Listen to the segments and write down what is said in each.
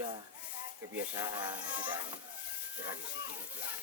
sudah kebiasaan dan tradisi hidup lah.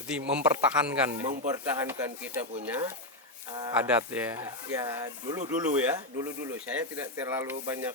Jadi mempertahankan ya, Mempertahankan kita punya adat ya. ya dulu saya tidak terlalu banyak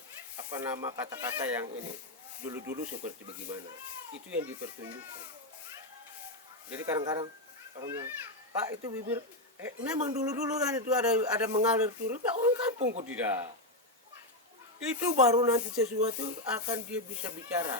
kata-kata yang ini dulu seperti bagaimana itu yang dipertunjukkan. Jadi kadang-kadang orang bilang, Pak itu bibir memang dulu kan itu ada mengalir turun, ya orang kampung kok tidak. Itu baru nanti sesuatu akan dia bisa bicara.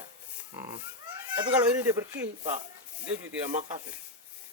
Tapi kalau ini dia bersih Pak, dia juga tidak mau kasus,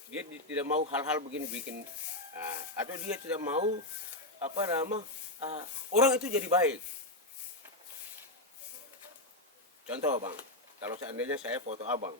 dia tidak mau hal-hal begini bikin atau dia tidak mau orang itu jadi baik. Contoh bang, kalau seandainya saya foto abang,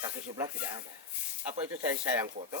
kaki sebelah tidak ada, apa itu saya sayang foto,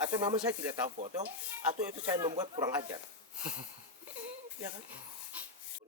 atau memang saya tidak tahu foto, atau itu saya membuat kurang ajar. Ya kan?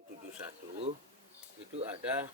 71 itu ada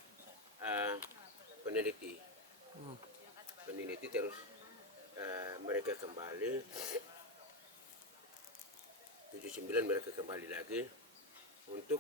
peneliti terus mereka kembali 79 mereka kembali lagi untuk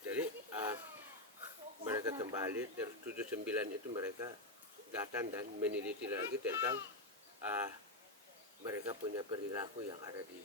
jadi mereka kembali terus 79 itu mereka datang dan meneliti lagi tentang mereka punya perilaku yang ada di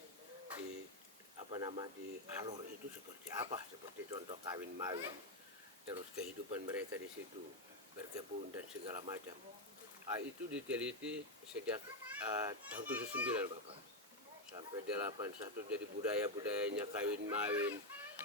alor itu seperti apa, seperti contoh kawin mawin, terus kehidupan mereka di situ berkebun dan segala macam. Itu diteliti sejak tahun 79 Bapak sampai 81, jadi budayanya kawin mawin,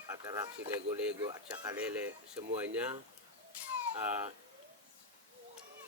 atraksi lego-lego, acakalele, semuanya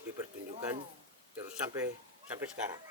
dipertunjukkan terus sampai sekarang.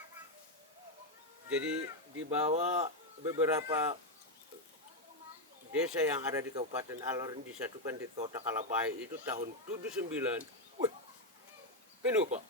Jadi di bawah beberapa desa yang ada di Kabupaten Alor ini disatukan di Kota Kalabai itu tahun 79. Wih, penuh Pak.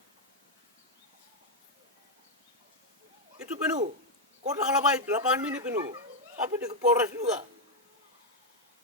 Itu penuh. Kota Kalabai 8 mini penuh. Sampai di Polres juga.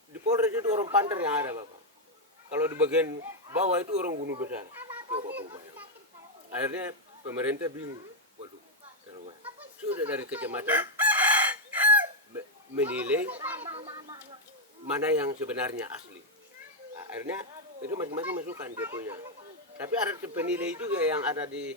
Di Polres itu orang Panter yang ada Bapak. Kalau di bagian bawah itu orang Gunung Besar. Coba bayangkan. Akhirnya pemerintah bingung. Waduh, sudah dari kecamatan menilai mana yang sebenarnya asli. Akhirnya itu masing-masing masukan dia punya. Tapi ada penilai juga yang ada di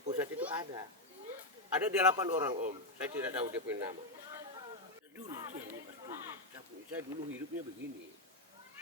pusat itu ada. Ada 8 orang Om. Saya tidak tahu dia punya nama. Dulu dia hebat dulu. Saya dulu hidupnya begini.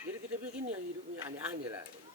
Jadi kita begini yang hidupnya aneh-aneh lah. Gitu.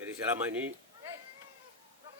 Jadi selama ini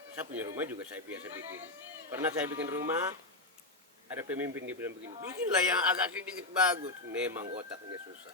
saya punya rumah juga saya biasa bikin. Pernah saya bikin rumah, ada pemimpin dia bilang begini, bikinlah yang agak sedikit bagus. Memang otaknya susah.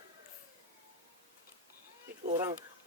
Itu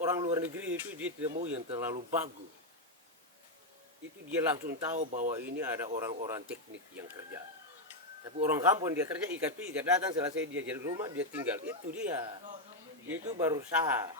orang luar negeri itu dia tidak mau yang terlalu bagus. Itu dia langsung tahu bahwa ini ada orang-orang teknik yang kerja. Tapi orang kampung dia kerja ikat datang selesai dia jadi rumah dia tinggal. Itu dia. Itu baru sah.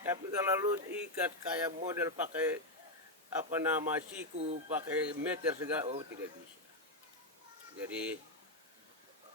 Tapi kalau lu ikat kayak model pakai siku, pakai meter segala, tidak bisa. Jadi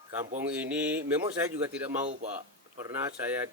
kampung ini memang saya juga tidak mau Pak. Pernah saya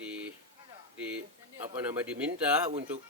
diminta untuk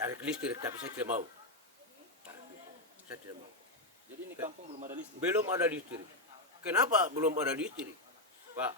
tarik listrik, tapi saya tidak mau. Saya tidak mau. Jadi ini kampung belum ada listrik? Belum ada listrik. Kenapa belum ada listrik Pak?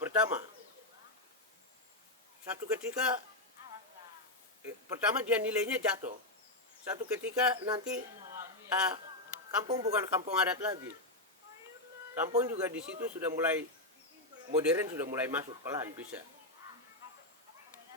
Pertama, satu ketika pertama dia nilainya jatuh. Satu ketika nanti kampung bukan kampung adat lagi. Kampung juga di situ sudah mulai modern, sudah mulai masuk pelan bisa.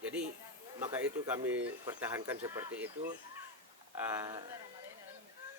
Jadi maka itu kami pertahankan seperti itu.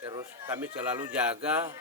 Terus kami selalu jaga.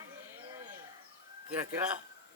Kira-kira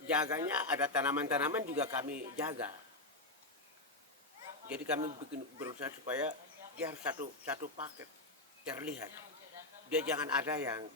jaganya ada tanaman-tanaman juga kami jaga. Jadi kami berusaha supaya dia harus satu paket terlihat. Dia jangan ada yang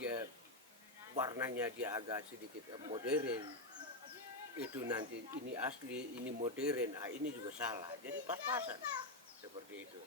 dia warnanya dia agak sedikit modern. Itu nanti ini asli, ini modern, ini juga salah. Jadi pas-pasan seperti itu.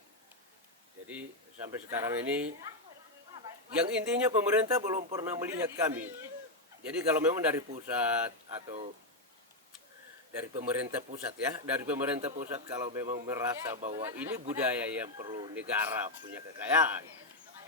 Jadi sampai sekarang ini yang intinya pemerintah belum pernah melihat kami. Jadi kalau memang dari pusat atau dari pemerintah pusat ya, dari pemerintah pusat kalau memang merasa bahwa ini budaya yang perlu negara punya kekayaan,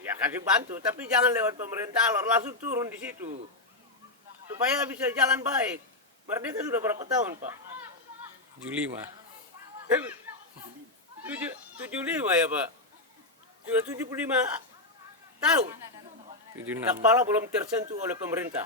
Ya kasih bantu, tapi jangan lewat pemerintah alor, langsung turun di situ. Supaya bisa jalan baik. Merdeka sudah berapa tahun, Pak? 75. 75 ya, Pak? Sudah 75 tahun. 76. Kepala belum tersentuh oleh pemerintah.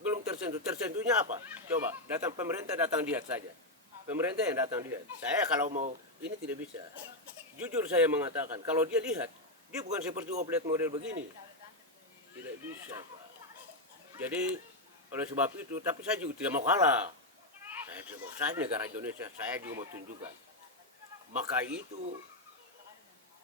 Belum tersentuh. Tersentuhnya apa? Coba, datang pemerintah, datang lihat saja. Pemerintah yang datang lihat. Saya kalau mau, ini tidak bisa. Jujur saya mengatakan, kalau dia lihat, dia bukan seperti oplet model begini. Tidak bisa, Pak. Jadi, oleh sebab itu, tapi saya juga tidak mau kalah. Saya tidak mau, saya negara Indonesia, saya juga mau tunjukkan. Maka itu,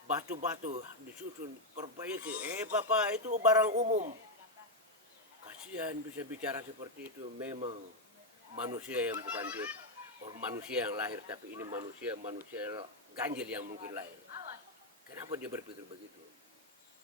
batu-batu disusun, perbaiki. Bapak, itu barang umum. Kasihan bisa bicara seperti itu. Memang manusia yang bukan dia, manusia yang lahir, tapi ini manusia ganjil yang mungkin lahir. Kenapa dia berpikir begitu?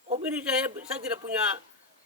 Om ini saya tidak punya,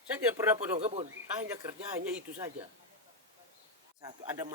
saya tidak pernah potong kebun, hanya kerja hanya itu saja. Satu, ada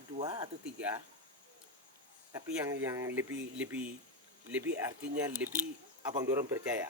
2 atau 3, tapi yang lebih artinya lebih abang dorong percaya.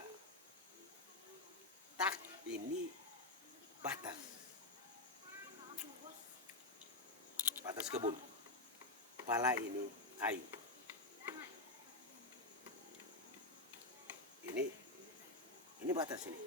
Tak, ini batas kebun. Pala ini kayu. Ini batas ini.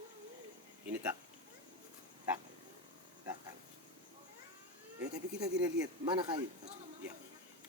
Ini tak kan. Tapi kita tidak lihat mana kayu. Ya,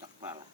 tak pala.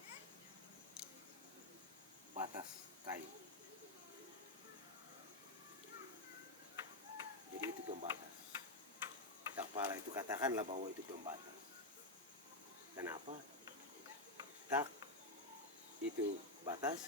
Batas kayu. Jadi itu pembatas. Tak pala itu katakanlah bahwa itu pembatas. Kenapa? Tak itu batas,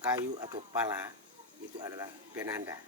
kayu atau pala itu adalah penanda.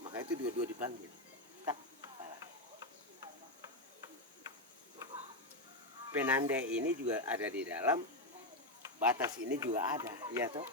Maka itu dua-dua dipanggil. Tak, pala. Penanda ini juga ada di dalam, batas ini juga ada, ya toh.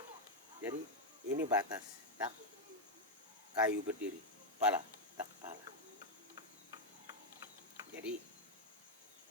Jadi ini batas, tak, kayu berdiri, pala, tak, pala. Jadi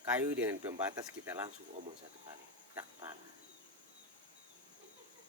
kayu dengan pembatas kita langsung omong satu kali, tak, pala.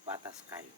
Batas kayu.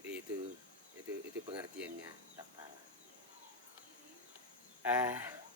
Begitu. Jadi itu pengertiannya, tak, pala.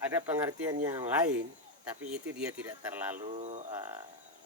Ada pengertian yang lain, tapi itu dia tidak terlalu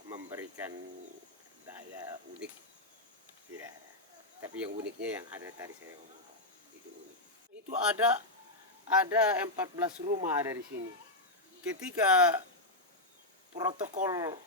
memberikan daya unik, tidak ada. Tapi yang uniknya yang ada tadi saya ngomong, itu unik. Itu ada 14 rumah ada di sini. Ketika protokol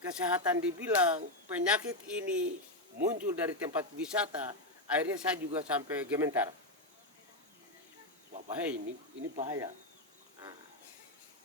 kesehatan dibilang penyakit ini muncul dari tempat wisata, akhirnya saya juga sampai gemetar. Wah, bahaya ini bahaya. Nah,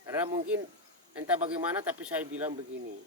karena mungkin entah bagaimana, tapi saya bilang begini,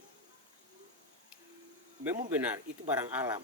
memang benar itu barang alam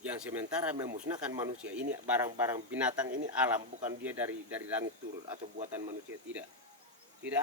yang sementara memusnahkan manusia. Ini barang-barang binatang ini alam, bukan dia dari langit turun atau buatan manusia, tidak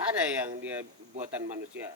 ada yang dia buatan manusia.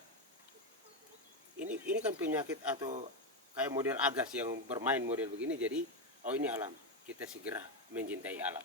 Ini kan penyakit atau kayak model agas yang bermain model begini. Jadi ini alam, kita segera mencintai alam.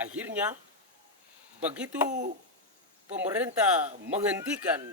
Akhirnya begitu pemerintah menghentikan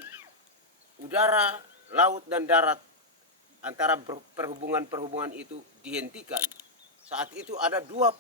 udara, laut dan darat, antara perhubungan itu dihentikan. Saat itu ada dua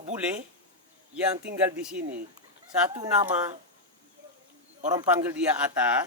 bule yang tinggal di sini. Satu nama orang panggil dia Ata,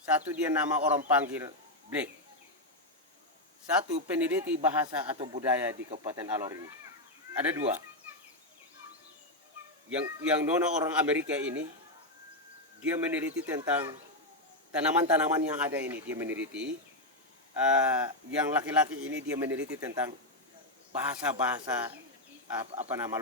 satu dia nama orang panggil Black. Satu peneliti bahasa atau budaya di Kabupaten Alor ini. Ada 2. Yang nona orang Amerika ini, dia meneliti tentang tanaman-tanaman yang ada ini, dia meneliti. Yang laki-laki ini dia meneliti tentang bahasa-bahasa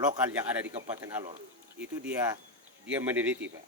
lokal yang ada di Kabupaten Alor. Itu dia meneliti, Pak.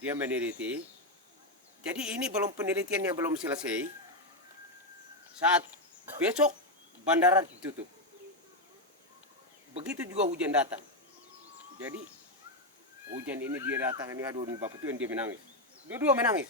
Dia meneliti. Jadi ini penelitian yang belum selesai. Saat besok bandara ditutup. Begitu juga hujan datang. Jadi hujan ini dia datang ini, aduh, bapak itu dia menangis. Dua-dua menangis.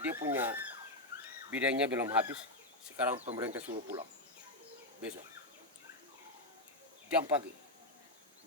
Dia punya bidangnya belum habis, sekarang pemerintah suruh pulang besok jam pagi.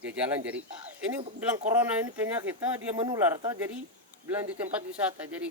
Dia jalan, jadi ini bilang corona ini penyakit, dia menular, jadi bilang di tempat wisata, jadi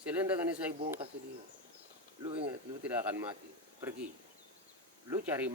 selendang ini saya bongkar ke dia. Lu ingat, lu tidak akan mati. Pergi. Lu cari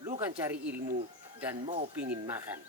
lu kan cari ilmu dan mau pingin makan.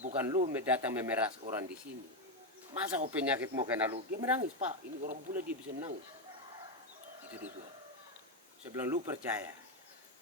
Bukan lu datang memeras orang di sini. Masa kau penyakit mau kena lu? Dia menangis, Pak. Ini orang bule dia bisa menangis. Itu dua. Sebelum lu percaya,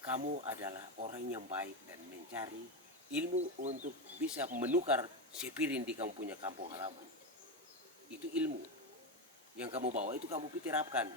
kamu adalah orang yang baik dan mencari ilmu untuk bisa menukar sepiring di kamu punya kampung halaman. Itu ilmu yang kamu bawa, itu kamu terapkan.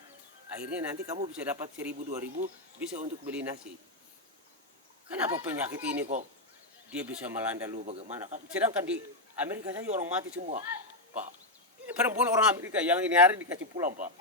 Akhirnya nanti kamu bisa dapat 1.000-2.000 bisa untuk beli nasi. Kenapa penyakit ini kok dia bisa melanda lu bagaimana? Sedangkan di Amerika saja orang mati semua, Pak. Ini perempuan orang Amerika yang ini hari dikasih pulang, Pak.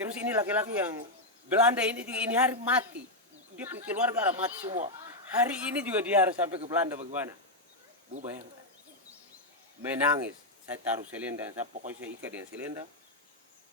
Terus ini laki-laki yang Belanda ini juga ini hari mati. Dia punya keluarga ada mati semua. Hari ini juga dia harus sampai ke Belanda bagaimana? Bu bayangkan. Menangis. Saya taruh selendang, pokoknya saya ikat dengan selendang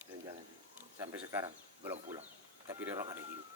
dan jalan. Sampai sekarang belum pulang. Tapi dia orang ada hidup.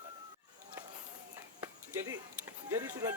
Jadi sudah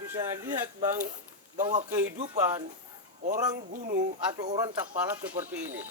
bisa lihat Bang, bahwa kehidupan orang gunung atau orang takpala seperti ini.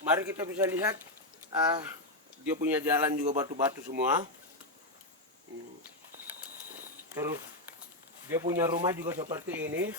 Mari kita bisa lihat dia punya jalan juga batu-batu semua. Terus dia punya rumah juga seperti ini.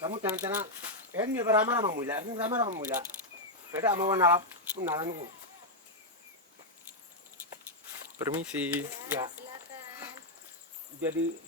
Kamu tenang-tenang. Ini beramah-ramah mula. Ini beramah-ramah mula. Ada mau nalap nalanku. Permisi. Ya. Jadi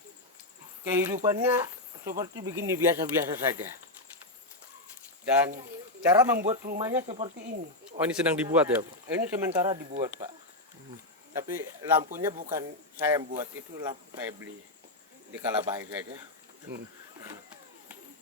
kehidupannya seperti begini biasa-biasa saja. Dan cara membuat rumahnya seperti ini. Oh, ini sedang dibuat ya, Pak? Ini sementara dibuat, Pak. Tapi lampunya bukan saya yang buat, itu lampu saya beli di Kalabahi saja.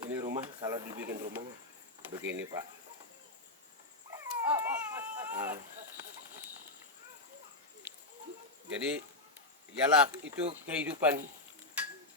Ini rumah, kalau dibikin rumah begini, Pak. Nah, jadi yalah itu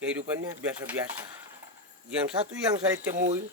kehidupannya biasa-biasa. Yang satu yang saya temui,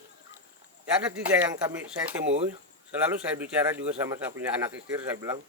ada 3 yang saya temui. Selalu saya bicara juga sama saya punya anak istri, saya bilang,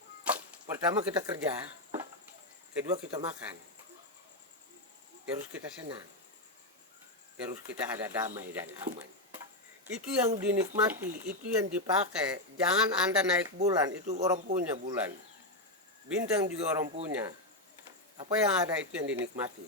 pertama kita kerja, kedua kita makan, terus kita senang, terus kita ada damai dan aman. Itu yang dinikmati, itu yang dipakai. Jangan Anda naik bulan, itu orang punya bulan. Bintang juga orang punya. Apa yang ada itu yang dinikmati.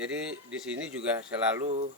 Jadi di sini juga selalu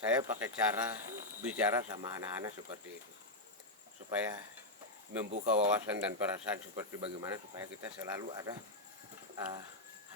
saya pakai cara bicara sama anak-anak seperti itu. Supaya membuka wawasan dan perasaan seperti bagaimana supaya kita selalu ada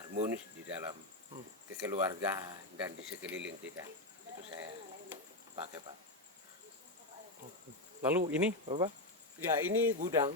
harmonis di dalam kekeluargaan dan di sekeliling kita. Itu saya pakai, Pak. Lalu ini, Bapak? Ya, ini gudang.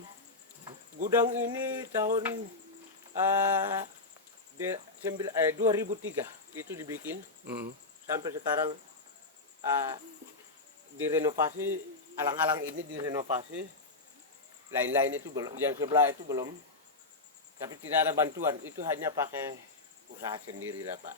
Gudang ini tahun 2003 itu dibikin. Sampai sekarang direnovasi, alang-alang ini direnovasi. Lain-lain itu belum, yang sebelah itu belum. Tapi tidak ada bantuan, itu hanya pakai usaha sendiri lah, Pak.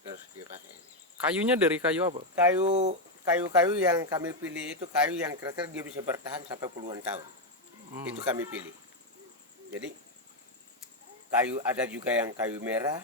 Terus dipakai ini. Kayunya dari kayu apa? Kayu yang kami pilih itu kayu yang kira-kira dia bisa bertahan sampai puluhan tahun. Itu kami pilih. Jadi kayu ada juga yang kayu merah,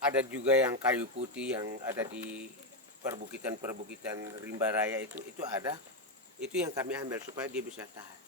ada juga yang kayu putih yang ada di perbukitan rimba raya itu ada. Itu yang kami ambil supaya dia bisa tahan.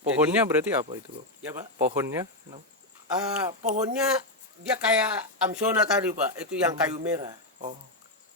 Pohonnya berarti apa itu, Pak? Ya, Pak. Pohonnya? Pohonnya dia kayak Amsona tadi, Pak. Itu yang kayu merah. Oh.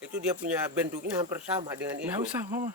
Itu dia punya bentuknya hampir sama dengan itu. Nggak usah, Mama.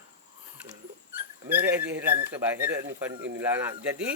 Mereka di hiram terbaik, ini lana. Jadi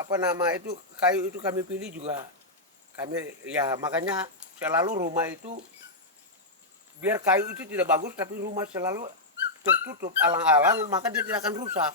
apa nama itu kayu itu kami pilih juga kami ya makanya selalu rumah itu biar kayu itu tidak bagus tapi rumah selalu tertutup alang-alang maka dia tidak akan rusak.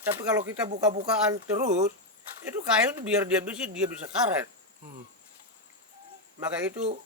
Tapi kalau kita buka-bukaan terus itu kayu itu biar dia bisa karet. Maka itu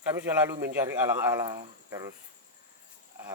kami selalu mencari alang-alang terus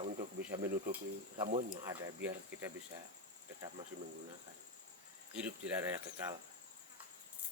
untuk bisa menutupi ramuan yang ada biar kita bisa tetap masih menggunakan. Hidup tidak ada yang kekal.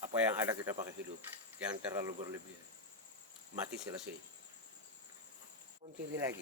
Apa yang ada kita pakai hidup, jangan terlalu berlebihan. Mati selesai. Pohon siri lagi.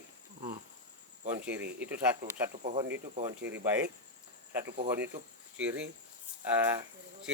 Pohon siri itu satu pohon itu pohon siri baik, satu pohon itu siri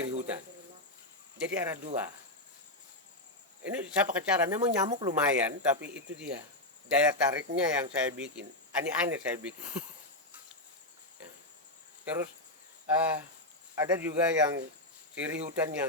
hutan. Jadi ada 2. Ini saya pakai cara memang nyamuk lumayan, tapi itu dia daya tariknya yang saya bikin. Aneh-aneh saya bikin. Terus ada juga yang ciri hutan yang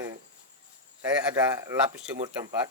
saya ada lapis semua tempat,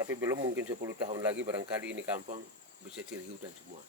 tapi belum mungkin 10 tahun lagi barangkali ini kampung bisa ciri hutan semua.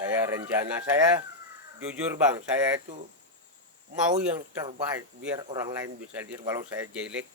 Saya rencana, saya jujur bang, saya itu mau yang terbaik biar orang lain bisa lihat walau saya jelek,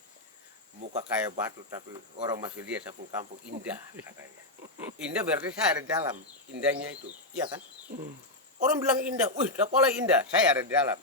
muka kayak batu tapi orang masih lihat sapung kampung indah katanya. Indah berarti saya ada di dalam, indahnya itu, iya kan? Orang bilang indah, wih, pola indah, saya ada di dalam.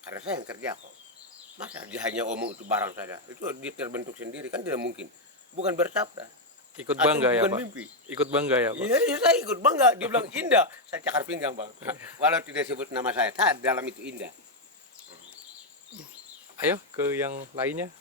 Karena saya yang kerja kok. Masa dia hanya omong itu barang saja, itu dia terbentuk sendiri kan tidak mungkin. Bukan bersabda. Ikut Atau bangga ya bukan Pak? mimpi. Ikut bangga ya Pak? Iya, iya, saya ikut bangga. Dia bilang indah, saya cakar pinggang bang. Walau tidak sebut nama saya, dalam itu indah. Ayo ke yang lainnya.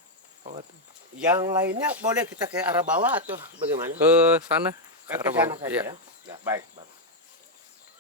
Pak Martin. Yang lainnya boleh kita ke arah bawah atau bagaimana? Ke sana. Ke arah sana bawah. saja Iya. ya. Nah, baik bang.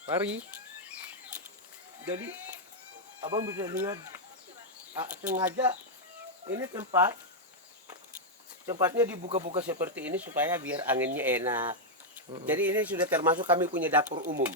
Mari. Jadi abang bisa lihat sengaja ini tempatnya dibuka-buka seperti ini supaya biar anginnya enak. Jadi ini sudah termasuk kami punya dapur umum.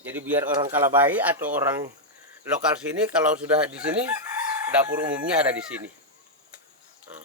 Jadi biar orang Kalabai atau orang lokal sini kalau sudah di sini dapur umumnya ada di sini. Nah,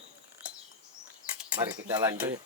mari kita lanjut. Ayo.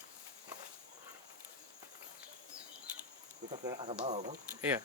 Kita ke arah bawah bang. Iya.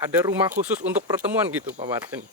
Ada rumah khusus untuk pertemuan gitu Pak Martin?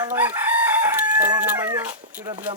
Kalau namanya sudah bilang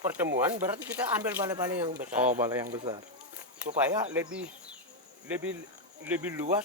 pertemuan berarti kita ambil balai-balai yang besar. Oh, balai yang besar. Supaya lebih luas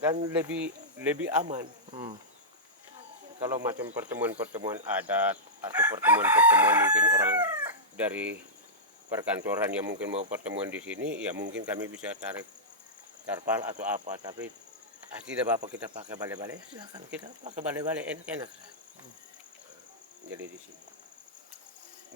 dan lebih aman. Kalau macam pertemuan adat atau pertemuan mungkin orang dari perkantoran yang mungkin mau pertemuan di sini, ya mungkin kami bisa tarik tarpal atau apa, tapi tidak apa-apa kita pakai balai-balai, silakan kita pakai balai-balai enak-enak. Jadi di sini.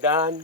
Dan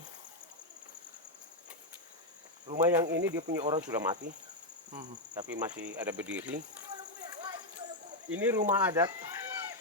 rumah yang ini dia punya orang sudah mati, tapi masih ada berdiri. Ini rumah adat.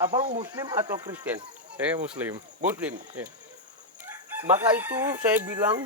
Abang Muslim atau Kristen? Saya Muslim. Muslim. Iya. Maka itu saya bilang,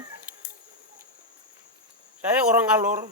saya orang Alor,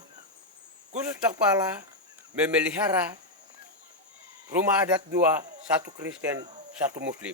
khusus Takpala, memelihara rumah adat 2, 1 Kristen, 1 Muslim.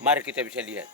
Mari kita bisa lihat.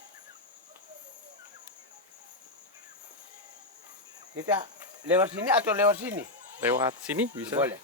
Kita lewat sini atau lewat sini? Lewat sini bisa? Boleh.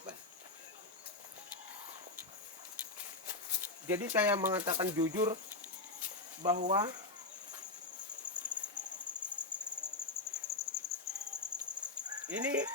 Jadi saya mengatakan jujur bahwa ini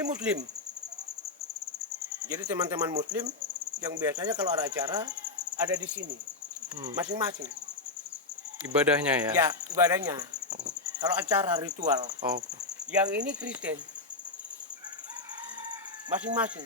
Muslim. Jadi teman-teman Muslim yang biasanya kalau ada acara ada di sini, masing-masing. Ibadahnya ya? Ya, ibadahnya. Kalau acara ritual. Oh. Yang ini Kristen. Masing-masing.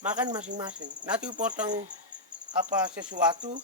Makan masing-masing. Nanti potong apa sesuatu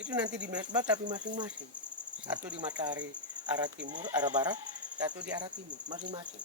itu nanti di mesbah tapi masing-masing. Satu di matahari arah timur, arah barat, satu di arah timur, masing-masing.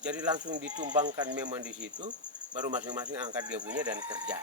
Jadi langsung ditumbangkan memang di situ, baru masing-masing angkat dia punya dan kerja.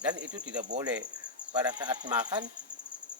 Dan itu tidak boleh pada saat makan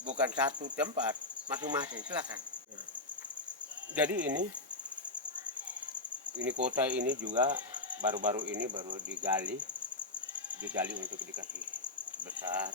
bukan satu tempat, masing-masing. Silakan. Jadi ini kota ini juga baru-baru ini baru digali untuk dikasih besar.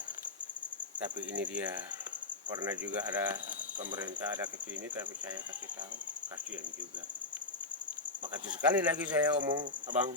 Tapi ini dia pernah juga ada pemerintah ada ke sini tapi saya kasih tahu kasihan juga. Makasih sekali lagi saya omong abang,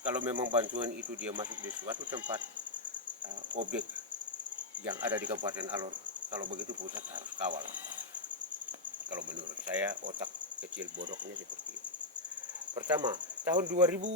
kalau memang bantuan itu dia masuk di suatu tempat objek yang ada di Kabupaten Alor, kalau begitu pusat harus kawal. Kalau menurut saya otak kecil bodohnya seperti itu. Pertama, tahun 2006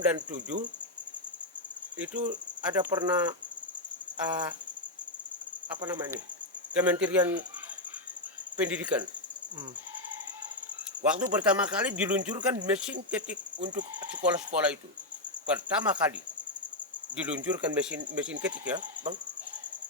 dan 7 itu ada pernah Kementerian Pendidikan. Waktu pertama kali diluncurkan mesin ketik untuk sekolah-sekolah itu. Pertama kali diluncurkan mesin ketik ya, Bang.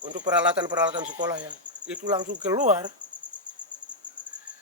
Untuk peralatan-peralatan sekolah ya. Itu langsung keluar.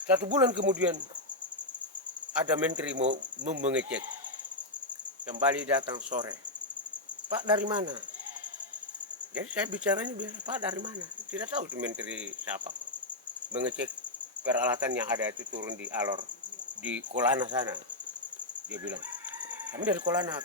1 bulan kemudian ada menteri mau mengecek. Kembali datang sore. Pak dari mana? Jadi saya bicaranya bilang, Pak dari mana? Tidak tahu itu menteri siapa. Mengecek peralatan yang ada itu turun di Alor, di Kolana sana. Dia bilang, kami dari Kolana,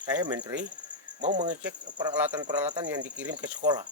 saya menteri mau mengecek peralatan-peralatan yang dikirim ke sekolah.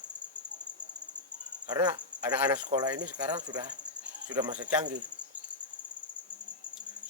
Karena anak-anak sekolah ini sekarang sudah masa canggih.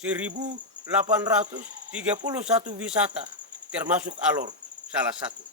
1831 wisata termasuk Alor salah satu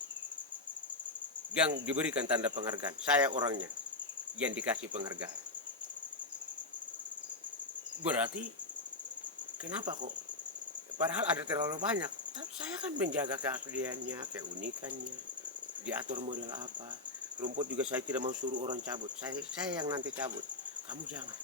yang diberikan tanda penghargaan. Saya orangnya yang dikasih penghargaan. Berarti kenapa kok? Padahal ada terlalu banyak. Tapi saya kan menjaga keasliannya, keunikannya, diatur model apa. Rumput juga saya tidak mau suruh orang cabut. Saya yang nanti cabut. Kamu jangan.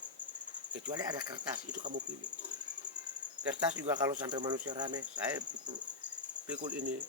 Kecuali ada kertas, itu kamu pilih. Kertas juga kalau sampai manusia rame, saya pikul ini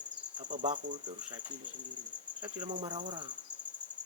bakul, terus saya pilih sendiri. Saya tidak mau marah orang,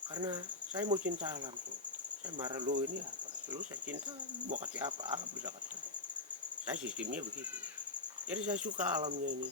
karena saya mau cinta alam tuh. Saya marah lu ini apa? Lu saya cinta, mau kasih apa? Alam bisa kasih. Saya sistemnya begitu. Jadi saya suka alamnya ini,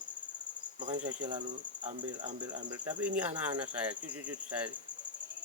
makanya saya selalu ambil. Tapi ini anak-anak saya, cucu-cucu saya,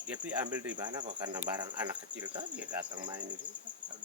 dia ambil dari mana kok? Karena barang anak kecil kan dia datang main itu.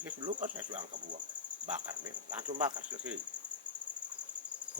Dia lupa saya sudah angkat buang. Bakar, langsung bakar selesai.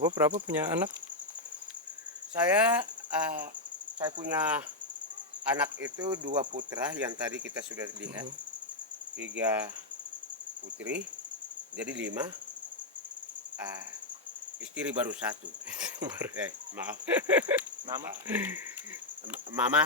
Bapak berapa punya anak? Saya punya anak itu 2 putra yang tadi kita sudah lihat, 3 putri, jadi 5. Istri baru 1. Maaf. Mama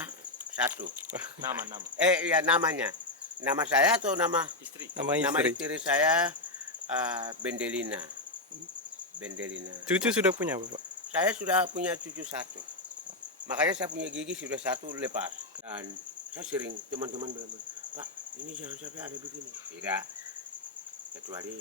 1. Nama. Ya namanya. Nama saya atau nama Istri. Nama istri saya Bendelina. Cucu sudah punya Bapak? Saya sudah punya cucu 1. Makanya saya punya gigi sudah 1 lepas. Dan saya sering teman-teman bilang, Pak ini jangan sampai ada begini. Tidak. Kecuali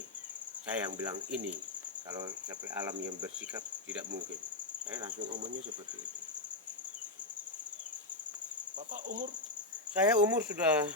saya yang bilang ini. Kalau sampai alam yang bersikap tidak mungkin. Saya langsung omongnya seperti itu. Bapak umur? Saya umur sudah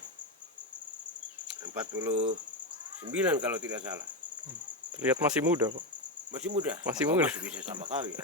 49 kalau tidak salah. Terlihat masih muda Pak. Masih muda. Masih muda. Masih bisa sama kau ya.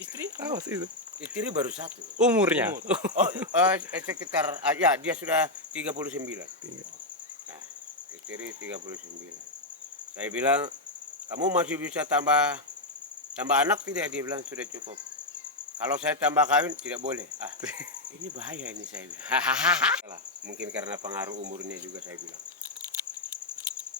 Istri? Awas itu. Istri baru 1. Umurnya? Sekitar ya dia sudah 39. Tiga. Nah, istri 39. Saya bilang, kamu masih bisa tambah anak tidak? Dia bilang sudah cukup. Kalau saya tambah kawin tidak boleh. Ini bahaya ini saya bilang. Mungkin karena pengaruh umurnya juga saya bilang.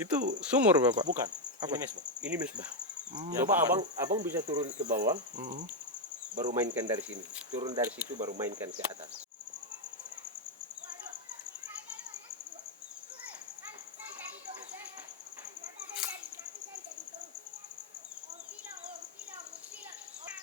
Itu sumur Bapak? Bukan. Apa? Ini mesbah. Ya, Coba Bapak. abang bisa turun ke bawah, Mm. baru mainkan dari sini. Turun dari situ baru mainkan ke atas.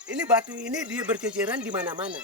Ini batu ini dia berceceran di mana-mana.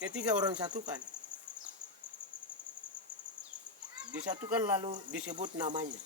Ketika orang satukan, disatukan lalu disebut namanya,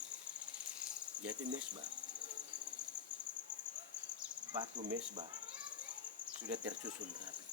yaitu mesbah. Batu mesbah sudah tersusun rapi,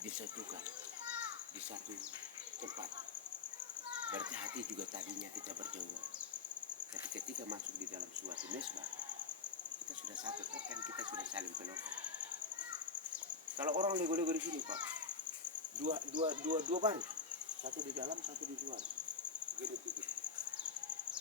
disatukan di satu tempat. Berarti hati juga tadinya kita berjauhan, tapi ketika masuk di dalam suatu mesbah, kita sudah satu, kan kita sudah saling peluk. Kalau orang lego-lego di sini Pak, dua baris, satu di dalam, satu di luar, begitu.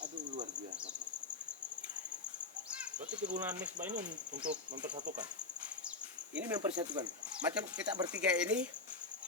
Aduh luar biasa Pak. Berarti kegunaan mesbah ini untuk mempersatukan. Ini mempersatukan. Macam kita bertiga ini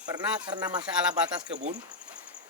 pernah karena masalah batas kebun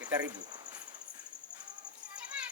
kita ribut.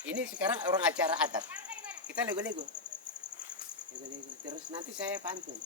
Ini sekarang orang acara adat, kita lego-lego. Terus nanti saya pantun.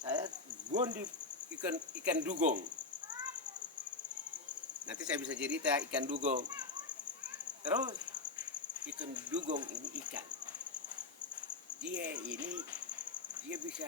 Saya buang di ikan dugong. Nanti saya bisa cerita ikan dugong. Terus ikan dugong ini ikan. Dia bisa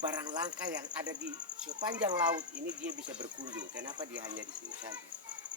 barang langka yang ada di sepanjang laut ini dia bisa berkunjung. Kenapa dia hanya di sini saja?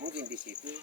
Mungkin di situ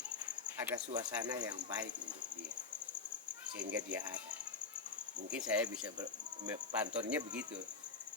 ada suasana yang baik untuk dia, sehingga dia ada. Mungkin saya bisa pantonnya begitu.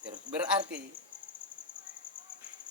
Terus berarti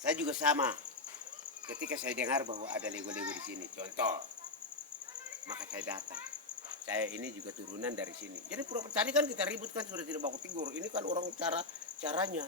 saya juga sama. Ketika saya dengar bahwa ada lego-lego di sini, contoh, maka saya datang. Saya ini juga turunan dari sini. Jadi tadi kan kita ribut kan sudah tidak baku tigur. Ini kan orang caranya.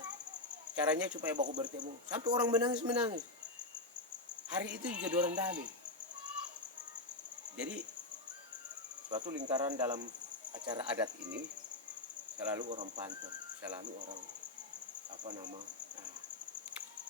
caranya supaya baku bertemu sampai orang menangis hari itu juga orang dalih. Jadi suatu lingkaran dalam acara adat ini selalu orang pantau, selalu orang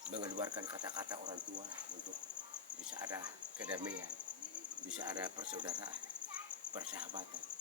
mengeluarkan kata-kata orang tua untuk bisa ada kedamaian, bisa ada persaudaraan, persahabatan.